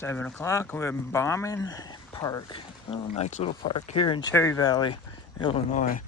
7 o'clock. We're in Baumann Park. Oh, nice little park here in Cherry Valley, Illinois.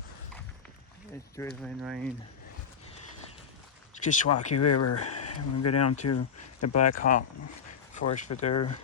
It's drizzling rain. It's Kishwaukee River. I'm gonna go down to the Blackhawk forest for there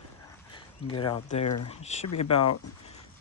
and get out there. It should be about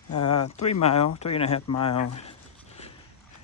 3.5 miles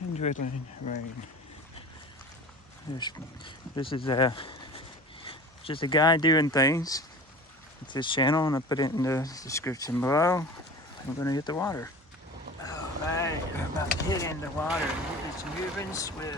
in drizzling rain. This is just a guy doing things. It's his channel, and I'll put it in the description below. I'm gonna hit the water. Alright, we're about to hit in the water and get some moving swift.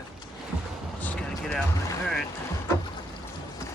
Just gotta get out in the current.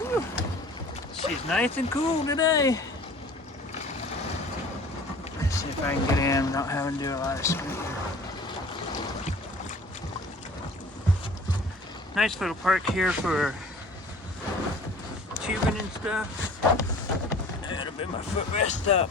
Whew. She's nice and cool today. Let's see if I can get in without having to do a lot of swimming. Nice little park here for tubing and stuff. I gotta bring my footrest up.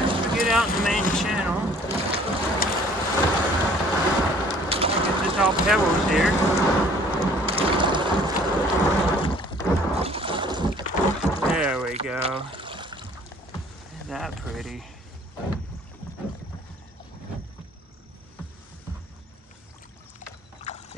As we get out in the main channel, it's just all pebbles here. There we go. Isn't that pretty?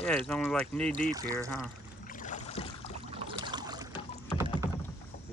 Yeah, it's only like knee deep here, huh?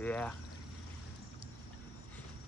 Yeah.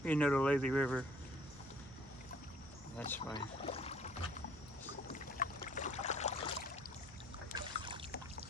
You know the lazy river. That's fine.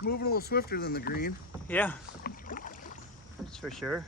Moving a little swifter than the green. Yeah. That's for sure.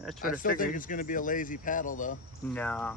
That's what I still figured. think it's going to be a lazy paddle though. No.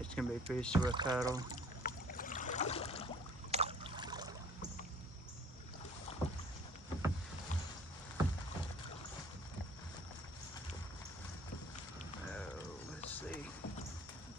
It's going to be a pretty swift paddle.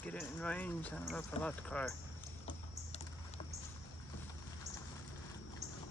Get it in range. I don't know if I lost the car.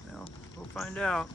Well, we'll find out.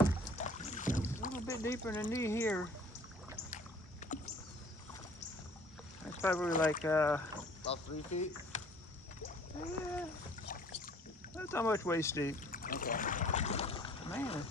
A little bit deeper than knee here. That's probably like about 3 feet. Yeah, that's not much waist deep. Okay. Man.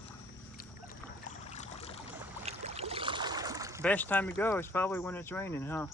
Best time to go is probably when it's raining, huh?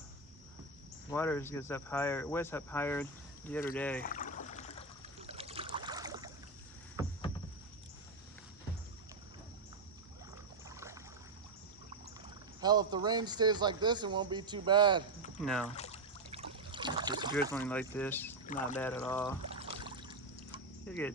Water gets up higher. It was up higher the other day. Hell, if the rain stays like this, it won't be too bad. No. Just drizzling like this, not bad at all. You'll get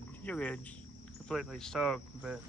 completely soaked, but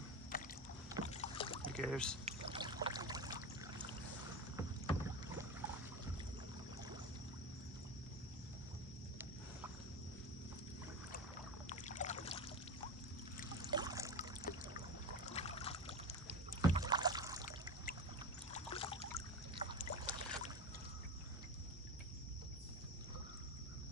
who cares?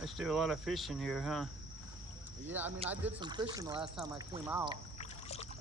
Let's do a lot of fishing here, huh? Yeah, I mean, I did some fishing the last time I came out,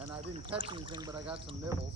and I didn't catch anything, but I got some nibbles.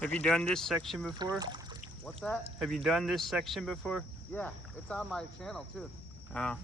Have you done this section before? What's that? Have you done this section before? Yeah, it's on my channel too. Oh.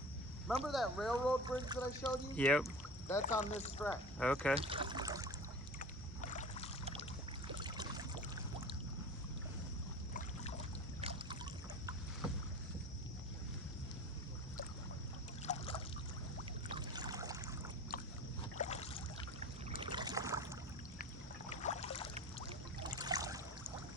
Remember that railroad bridge that I showed you? Yep. That's on this stretch. Okay.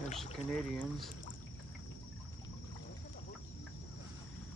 There's the Canadians.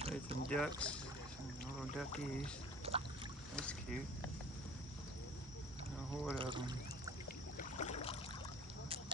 There's some ducks, some little duckies. That's cute. A horde of them.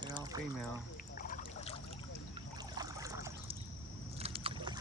They're all female.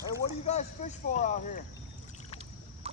Hey, what do you guys fish for out here?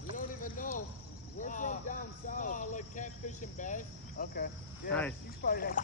We don't even know. We're from down south. Like catfish and bass. Okay. Yeah, Nice. you probably have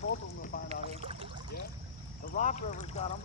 both of them to find out here. Yeah. The Rock River's got them.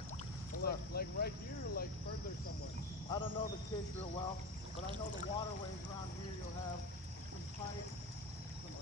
Like right here, or like further somewhere. I don't know the fish real well, but I know the waterways around here. You'll have some pike, some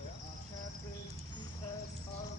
catfish, sheephead, carp,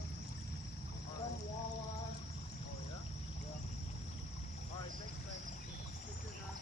some walleye. Oh yeah. Yeah. All right. Thanks, man. Take care, guys.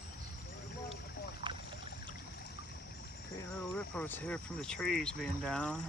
Good luck. Okay, little ripples here from the trees being down.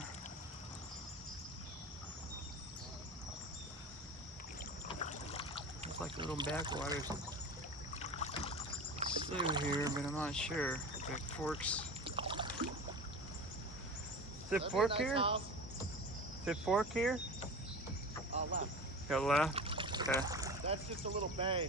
Looks like little backwaters through here, but I'm not sure if it forks. Is it fork here? House. Is it fork here? Left. Go left? Okay. That's just a little bay.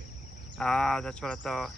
Ah, that's what I thought.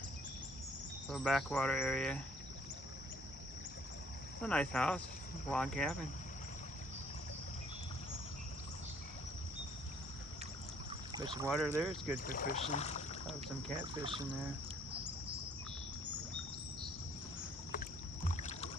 Little backwater area. It's a nice house. Log cabin. There's water there. It's good for fishing. Have some catfish in there.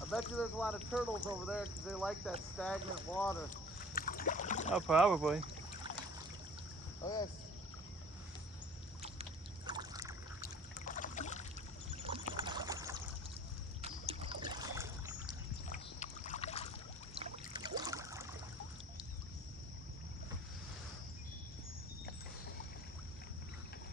I bet you there's a lot of turtles over there because they like that stagnant water. Oh, probably. Oh, yes.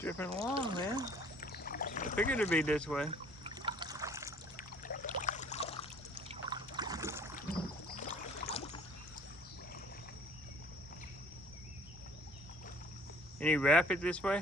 Dripping along, man. I figured it'd be this way. Any rapid this way?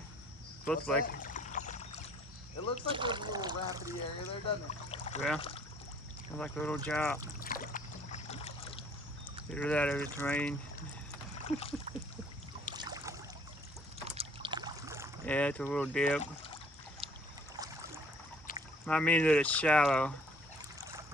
Looks What's like that? It looks like there's a little rapidy area there, doesn't it? yeah. Looks like a little drop. Get rid of that over terrain. Yeah, it's a little dip. Might mean that it's shallow.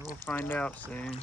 We'll find out soon.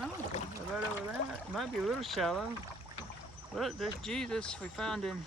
Oh, right over that. It might be a little shallow. Look, there's Jesus. We found him.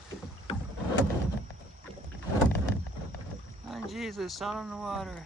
Find Jesus out on the water.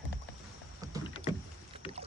Hey,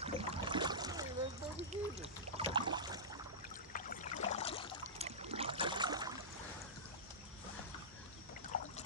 there's baby Jesus.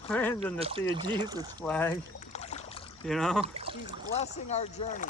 Planting the Sea of Jesus flag. You know, He's blessing our journey.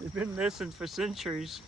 he's been missing for centuries,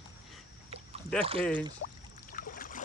decades.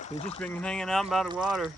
He's just been hanging out by the water,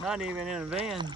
not even in a van.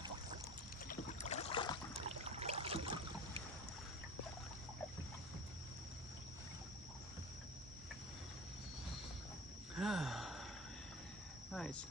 Nice.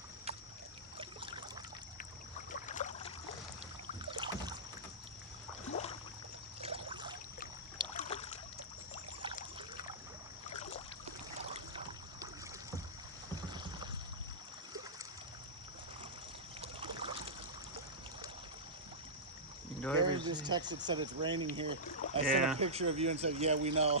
Go Gary every- just texted, said it's raining here. I Yeah. sent a picture of you and said, yeah, we know.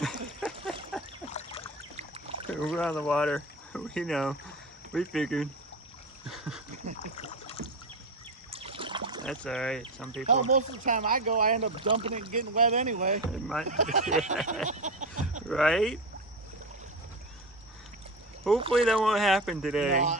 We're on the water. We know. We figured. That's all right. Some people. Hell, most of the time I go, I end up dumping it and getting wet anyway. It might, yeah. Right? Hopefully that won't happen today. No,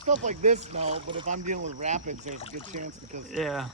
stuff like this, no. But if I'm dealing with rapids, there's a good chance because, Yeah.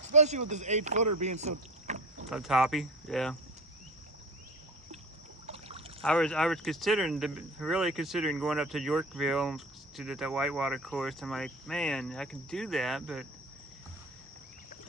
especially with this 8-footer being so. On toppy. Yeah. I was really considering going up to Yorkville to that whitewater course. I'm like, man, I can do that, but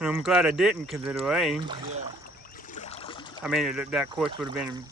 I'm glad I didn't because of the rain. Yeah. I mean, that course would have been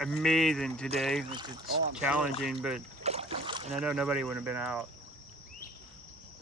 amazing today. It's I'm challenging, but and I know nobody would have been out.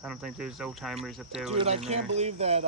I don't think there's old timers up there. Dude, I can't believe that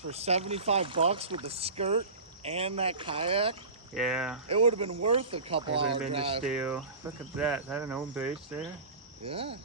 for $75 with the skirt and that kayak, Yeah. it would have been worth a couple It would hour have been the drive. steal. Look at that. Is that an old base there? Yeah.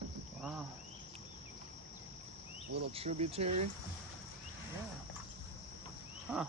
Wow. Little tributary. Yeah. Huh.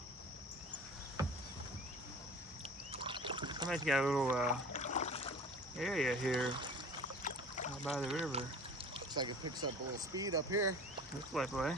Somebody's got a little area here out by the river. Looks like it picks up a little speed up here. Looks that way.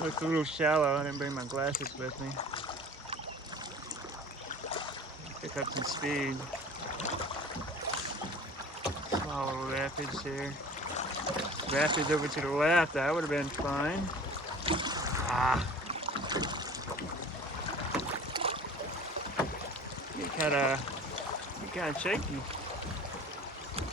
Looks a little shallow. I didn't bring my glasses with me. Pick up some speed. Small little rapids here. Rapids over to the left. That would have been fun. Ah. Get kind of shaky.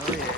Oh yeah.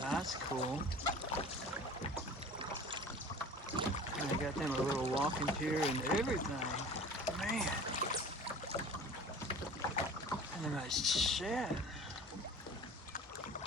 That's cool. And I got them a little walking pier and everything. Man. And then my shed.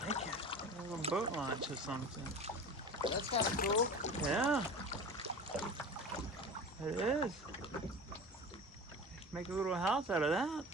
Make it a little boat launch or something. That's kind of cool. Yeah. It is. Make a little house out of that.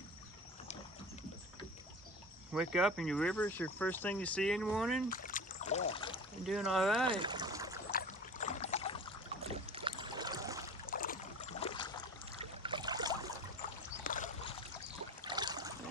Wake up and your river's your first thing you see in the morning. Yeah. You're doing all right.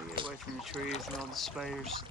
Get away from the trees and all the spiders.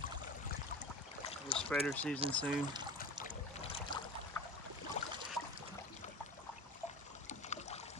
It's spider season soon.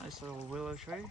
Nice little willow tree.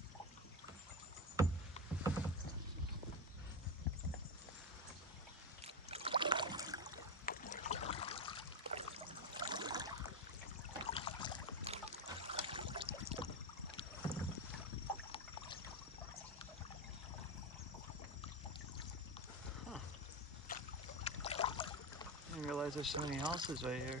I didn't realize there's so many houses right here.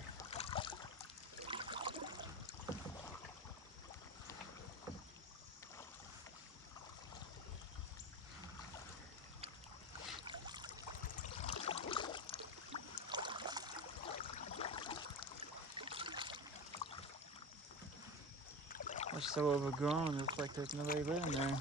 It's so overgrown, it looks like there's nobody living there.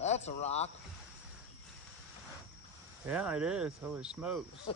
That's a rock. Yeah, it is. Holy smokes.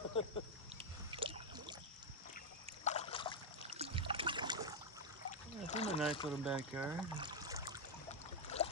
Yeah, it's in a nice little backyard.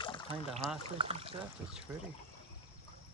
All kinds of hosses and stuff. It's pretty.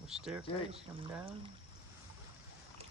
Little staircase coming down.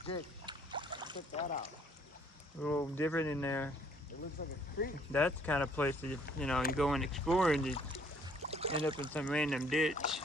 Jake, check that out. A little different in there. It looks like a creek. That's the kind of place that you know, you go and explore and you end up in some random ditch.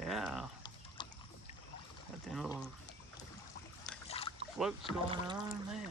Yeah. Got them little floats going on, man.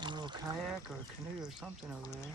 And a little kayak or a canoe or something over there.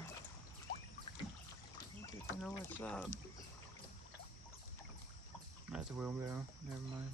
I don't think I know what's up. That's a wheelbarrow. Never mind.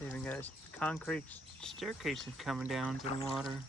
They even got a concrete staircase coming down to the water.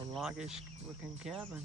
A loggish looking cabin.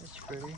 That's pretty.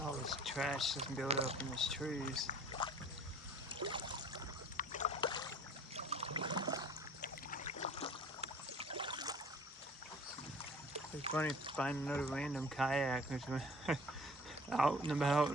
All this trash just built up in these trees. It's funny to find another random kayak that's out and about.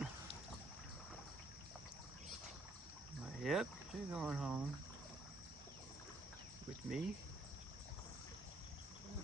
But, yep, she's going home. With me? Yeah.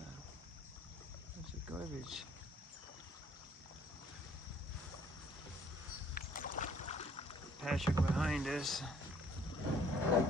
That's the garbage. Patrick behind us. Oh,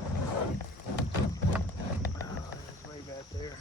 it's way back there.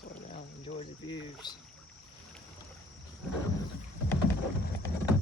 Slow down, enjoy the views.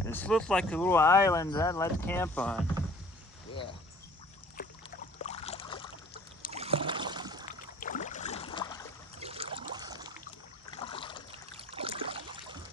This looks like a little island that I'd like to camp on. Yeah.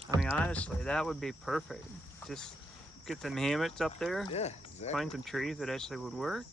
I mean, honestly, that would be perfect. Just get some hammocks up there. Yeah, exactly. Find some trees that actually would work.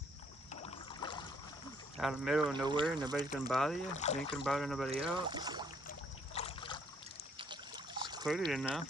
Out in the middle of nowhere, nobody's gonna bother you. You ain't gonna bother nobody else. It's secluded enough.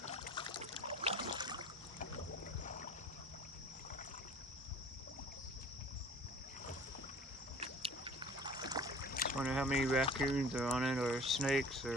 Just wonder how many raccoons are on it, or snakes, or.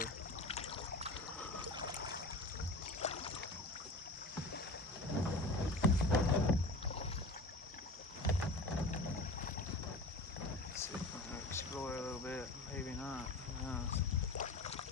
Let's see if I'm gonna explore a little bit. Maybe not. Who knows?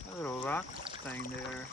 A little rock thing there.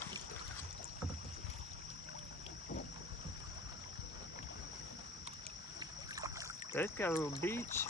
That's got a little beach.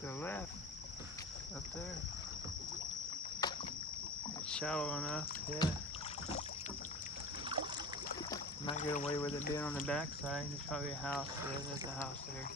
To the left. Up there. It's shallow enough, yeah. Might get away with it being on the backside. There's probably a house there. There's a house there.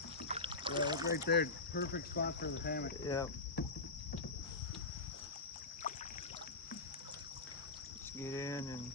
Yeah, look right there. Perfect spot for the hammock. Yep. Just get in and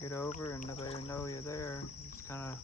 get over, and nobody will know you're there. Just kind of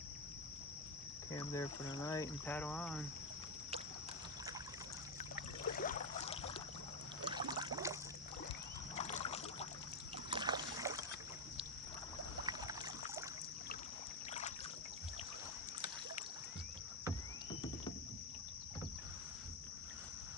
camp there for the night and paddle on.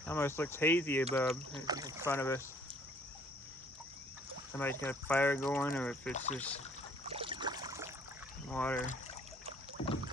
Almost looks hazy above in front of us. Somebody's got a fire going, or if it's just water. I don't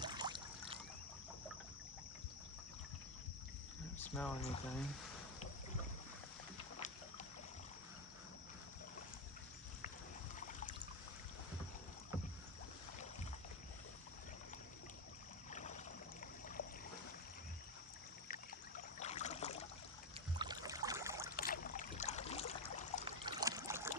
smell anything.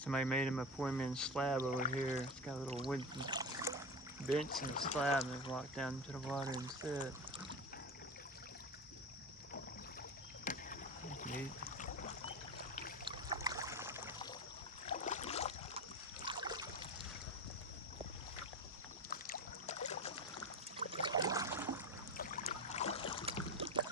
Somebody made him a 4-man slab over here. It's got a little wood bench and a slab, and they walk down into the water and sit. That's neat.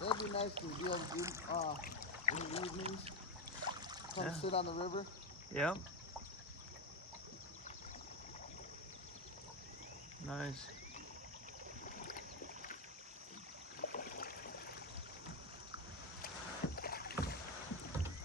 That'd be nice to be able to do in the evenings. Kind of Yeah. sit on the river. Yep. Nice.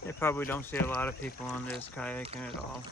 They probably don't see a lot of people on this kayaking at all,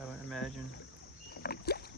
I would imagine.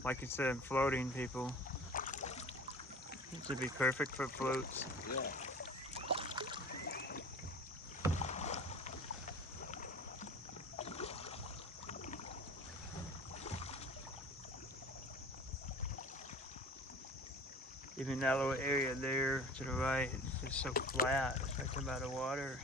Like you said, floating people. This would be perfect for floats. Yeah. Even that little area there to the right, it's just so flat. It's right there by the water.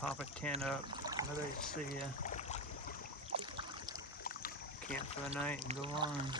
Pop a tent up, nobody see ya. Camp for the night and go on.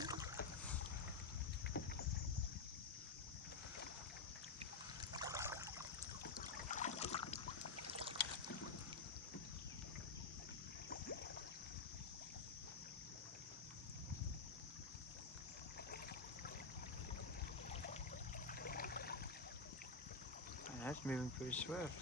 Man, that's moving pretty swift.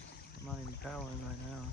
I'm not even paddling right now.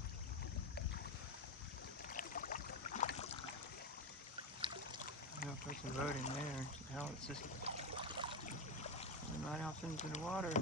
I'll put the road in there. Hell, it's just right off into the water.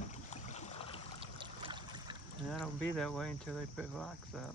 And that'll be that way until they put rocks up.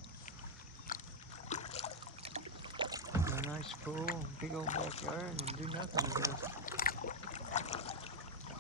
A nice pool, big old backyard, and do nothing with this.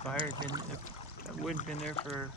Fire had been, that wood's been there for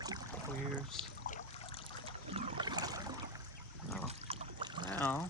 a couple years. Oh, now.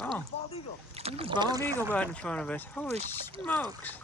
Oh, Bald eagle. there's a bald eagle right in front of us. Holy smokes!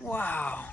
Wow.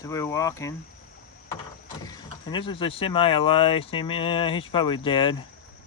So we're walking, and this is a semi-alive. He's probably dead,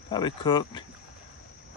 probably cooked.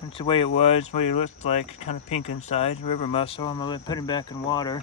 That's the way it was, what he looked like, kind of pink inside, river mussel. I'm gonna put him back in water,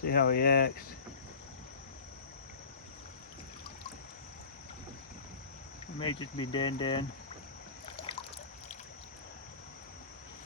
see how he acts. He may just be dead.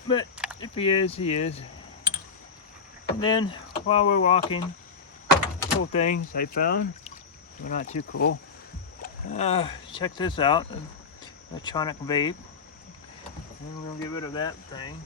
But if he is, he is. And then, while we're walking, cool things I found. They're not too cool. Check this out, an electronic vape. And we're gonna get rid of that thing.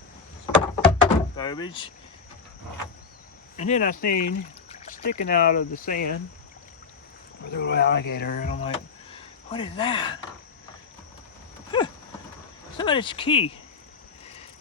Garbage. And then I seen sticking out of the sand a little alligator, and I'm like, what is that? Huh, somebody's key.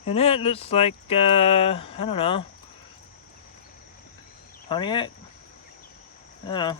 And that looks like, I don't know, Pontiac? I don't know.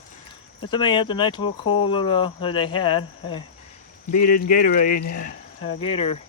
But somebody had the nice little cool little that they had. A beaded Gatorade, gator.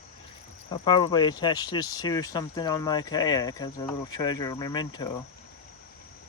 I'll probably attach this to something on my kayak as a little treasure memento.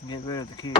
And get rid of the key.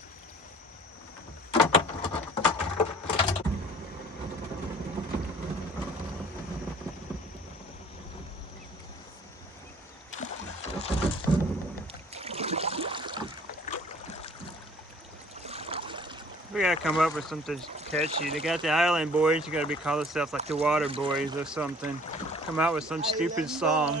We gotta come up with something catchy. They got the Island Boys. You gotta be call yourself like the Water Boys or something. Come out with some stupid song.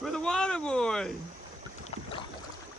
We're the Water Boys.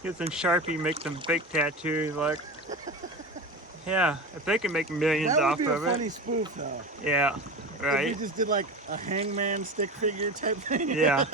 Get some Sharpie, make some fake tattoos. Like, yeah, if they can make millions off of it. That would be a funny spoof, though. Yeah, right. If you just did like a hangman stick figure type thing. Yeah.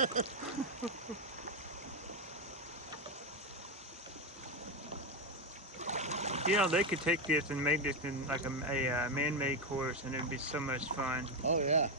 You know, they could take this and make this in like a man-made course, and it'd be so much fun. Oh yeah.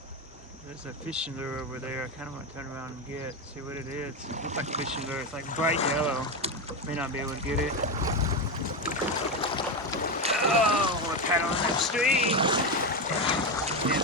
There's a fishing lure over there. I kind of want to turn around and get, see what it is. It looks like fishing lure. It's like bright yellow. May not be able to get it. Oh, we're paddling upstream. Yeah.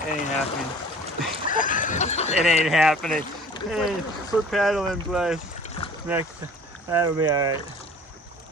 It ain't happening. It ain't happening. We're paddling plus next. That'll be alright.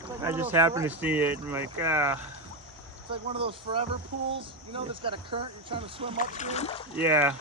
Like I just happened to see it and like, It's like one of those forever pools, you know, that's got a current you're trying to swim upstream. yeah.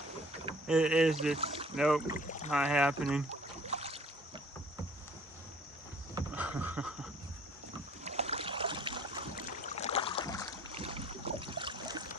It is just, nope, not happening.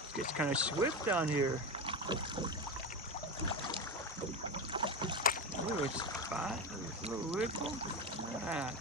It gets kind of swift down here. Ooh, it's spot, it's a little ripple. Ah.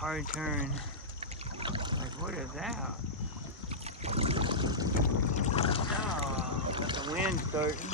Hard turn. Like, what is that? Oh, got the wind starting.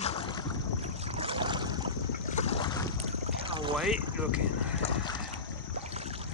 Kind of white looking.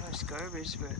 That's garbage, but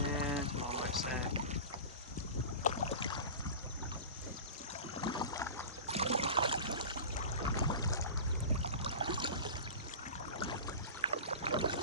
yeah, it's more like that.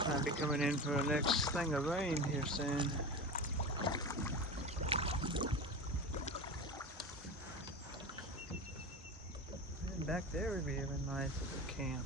Might be coming in for the next thing of rain here soon. And back there would be even nice as a camp.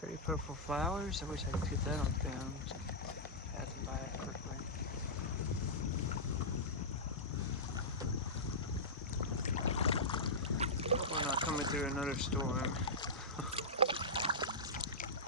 Pretty purple flowers. I wish I could get that on film. Just passing by it quickly. We're not coming through another storm.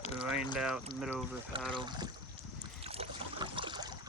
It rained out in the middle of the paddle.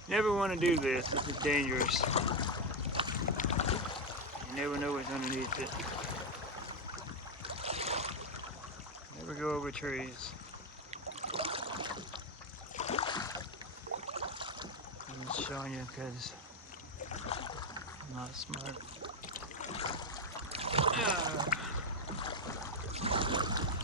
Never want to do this. This is dangerous. You never know what's underneath it. Never go over trees. I'm just showing you because I'm not smart.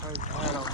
Hard paddle.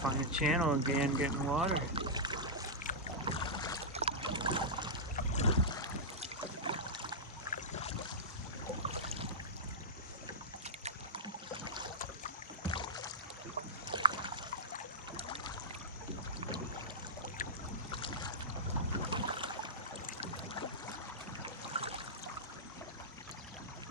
Find the channel again, getting water.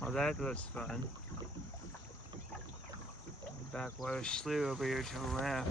Well, that was fun. Backwater slough over here to the left.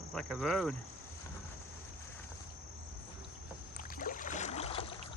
Looks like a road.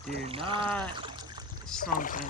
Do not something.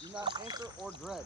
Do not anchor or dredge.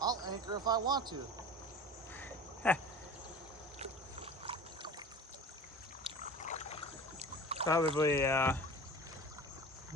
I'll anchor if I want to. Probably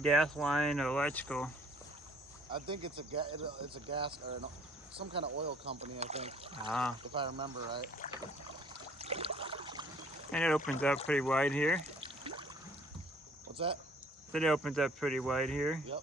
gas line or electrical. I think it's a gas or some kind of oil company. I think, Ah, if I remember right. and it opens up pretty wide here. What's that? It opens up pretty wide here. Yep.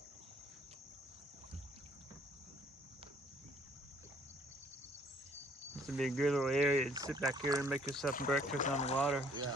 This would be a good little area to sit back here and make yourself breakfast on the water. Yeah.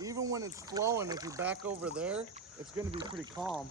Even when it's flowing, if you're back over there, it's going to be pretty calm.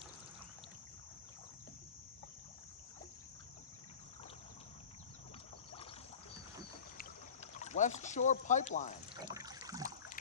West Shore Pipeline.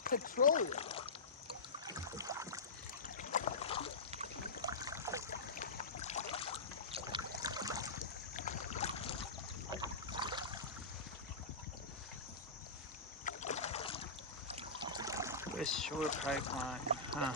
Petroleum. West Shore Pipeline, huh?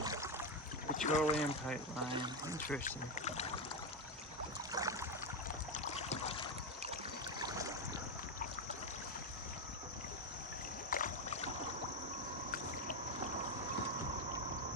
Petroleum pipeline, interesting.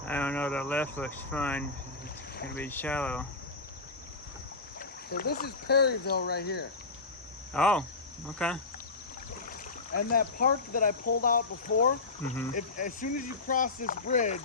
I don't know, the left looks fun. It's gonna be shallow. So this is Perryville right here. Oh, okay. And that park that I pulled out before, Mm-hmm. as soon as you cross this bridge,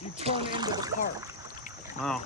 you turn into the park. Oh,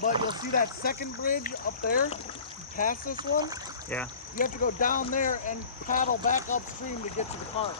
But you'll see that second bridge up there, past this one. yeah. You have to go down there and paddle back upstream to get to the park.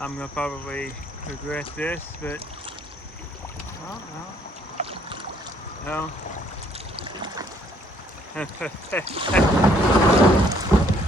I'm gonna probably regret this, but well, no.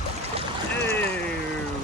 Ew.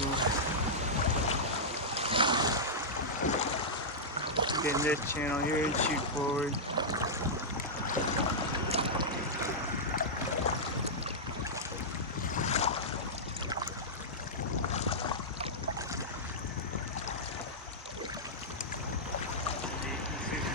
Get in this channel here and shoot forward.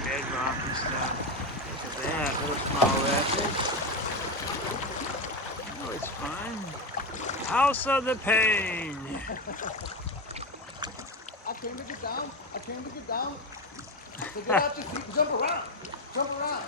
Bedrock and stuff. Look at that little small rapid. Oh, it's fun. House of the Pain. I came to get down. I came to get down. So get out your seat and jump around. Jump around.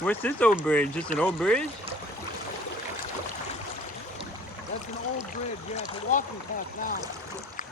What's this old bridge? Just an old bridge? That's it's an old bridge. Yeah, it's a walking path now.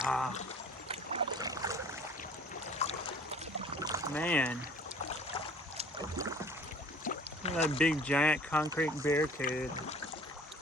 Ah. Man. Look at that big giant concrete barricade.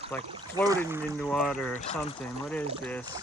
It's like floating in the water or something. What is this?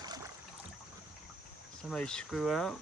Somebody screw out?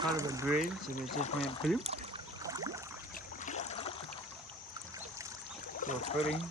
Part of a bridge and it just went bloop. Little footing.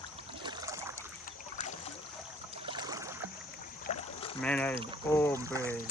Man, that is an old bridge.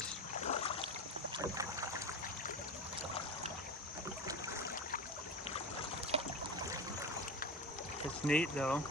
It's neat though.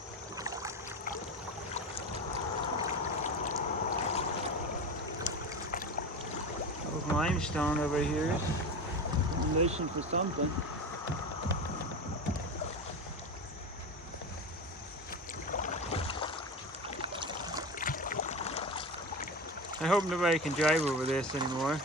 Old limestone over here. Mission for something. I hope nobody can drive over this anymore.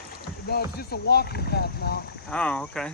No, it's just a walking path now. Oh, okay.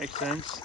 Makes sense.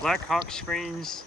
Blackhawk Springs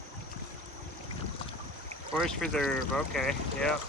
Forest Preserve. Okay, yep.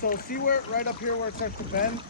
So see where, right up here where it starts to bend?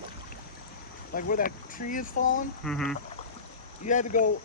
Like where that tree is falling? Mm-hmm. You had to go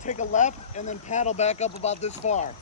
take a left and then paddle back up about this far.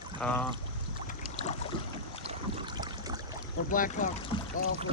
Or Blackhawk, well, for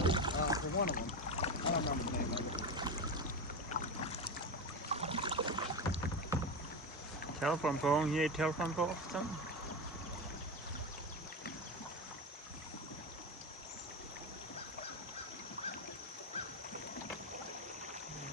one of them. I don't remember the name of it. Telephone pole. You need a telephone pole or something?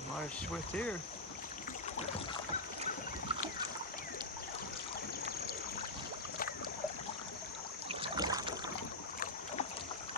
Water swift here.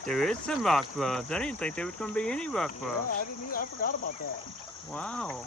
There is some rock bluffs. I didn't think there was going to be any rock bluffs. Yeah, I didn't either. I forgot about that. Wow.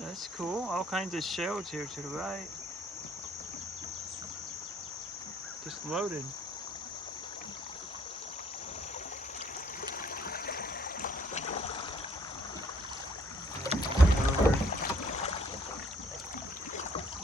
That's cool. All kinds of shells here to the right. Just loaded.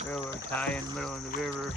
Railroad tie in the middle of the river.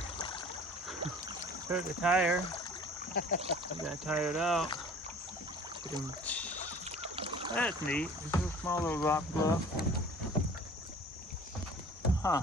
There's a tire. You gotta tire it out. That's neat. It's a small little rock bluff. Huh.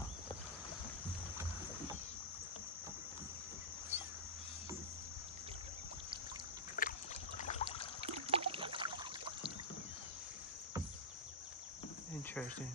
Interesting.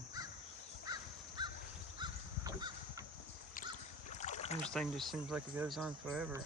This thing just seems like it goes on forever.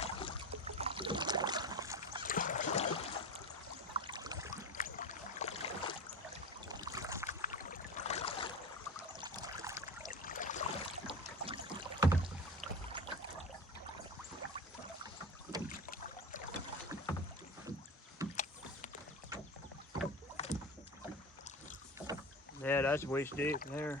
Yeah, that's waist deep there.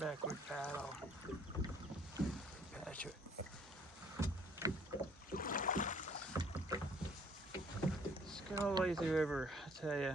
Backward paddle. Patch it. It's good old lazy river, I tell you.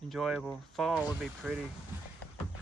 Enjoyable. Fall would be pretty.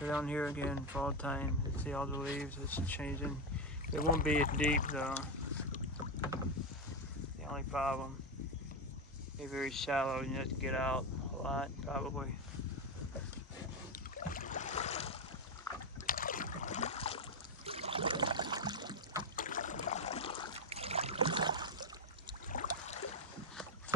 Go down here again, fall time. You see all the leaves, it's changing. It won't be as deep though. The only problem. Be very shallow and you have to get out a lot, probably.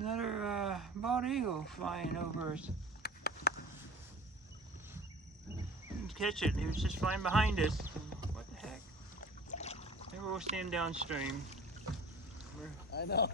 Another bald eagle flying over us. Didn't catch it. He was just flying behind us. What the heck? Maybe we'll stand downstream. I know.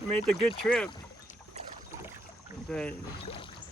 We made a good trip. But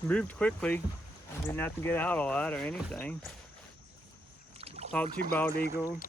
moved quickly. I didn't have to get out a lot or anything. Saw 2 bald eagles.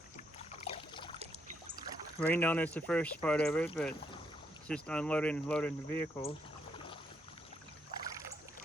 Rained on us the first part of it, but it's just unloading and loading the vehicles.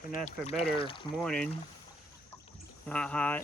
And that's for a better morning. Not hot.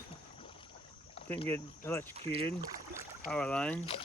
Didn't get electrocuted. Power lines.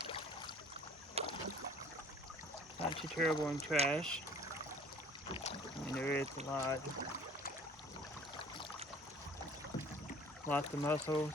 Not too terrible in trash. I mean, there is a lot. Lots of mussels.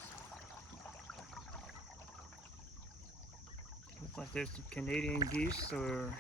Looks like there's some Canadian geese or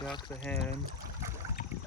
ducks ahead.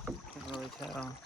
Can't really tell.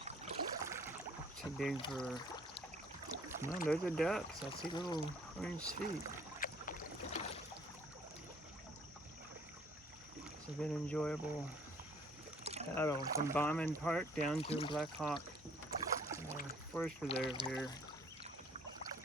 Too big for... No, those are ducks. I see little orange feet. It's been enjoyable paddle from Baumann Park down to Blackhawk Forest Preserve here.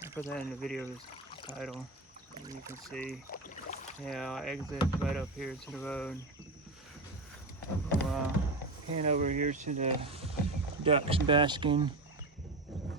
I'll put that in the video's title. You can see, yeah, I'll exit right up here to the road. Wow. Pan over here to the ducks basking,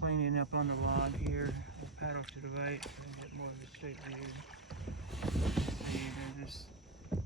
cleaning up on the log here. I'll paddle to the right so I get more of a straight view. See, they're just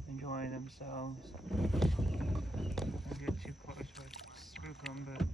enjoying themselves. Don't get too close or spook them, but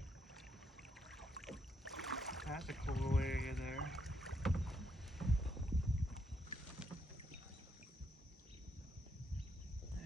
that's a cool little area there.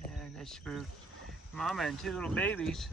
And they spooked Mama and 2 little babies.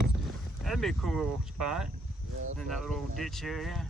That'd be a cool little spot. Yeah, In that little ditch area.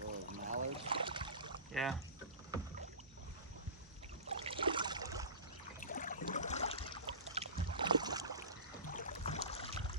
Those mallards. Yeah.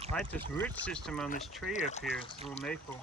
I like this root system on this tree up here. It's a little maple.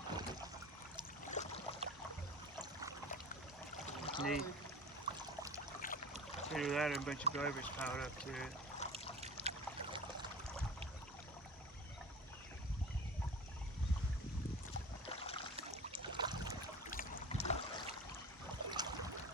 It's neat. To do that, a bunch of garbage piled up to it.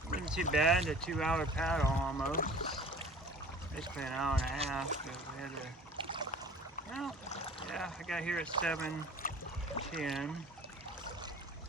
Wasn't too bad, a 2-hour paddle almost. Basically an hour and a half, but we had to, well, yeah, I got here at 7:10.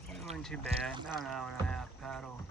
It wasn't too bad, about an hour and a half paddle.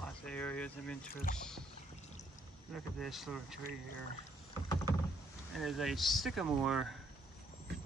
Lots of areas of interest. Look at this little tree here. It is a sycamore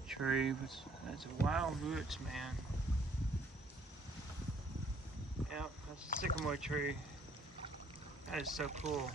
tree. That's a wild roots, man. Yep, that's a sycamore tree. That is so cool.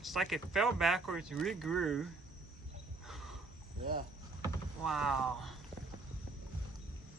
It's like it fell backwards, regrew. Yeah. Wow.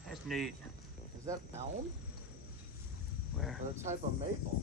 That's neat. Is that elm? Where? Or a type of maple?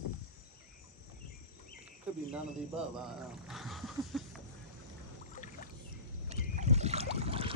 Could be none of the above, I don't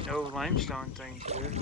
know. No limestone things here.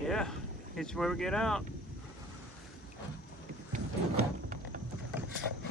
Yeah, it's where we get out.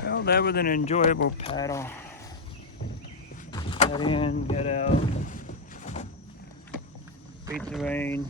Well, that was an enjoyable paddle. Get in, get out. Beat the rain.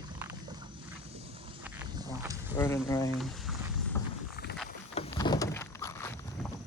Road and rain.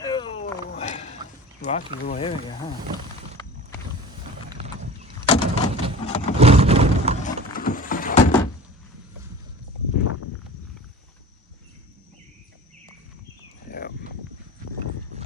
Oh, rocky little area, huh?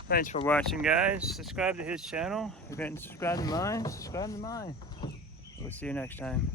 Thanks for watching, guys. Subscribe to his channel. If you haven't subscribed to mine, subscribe to mine. We'll see you next time.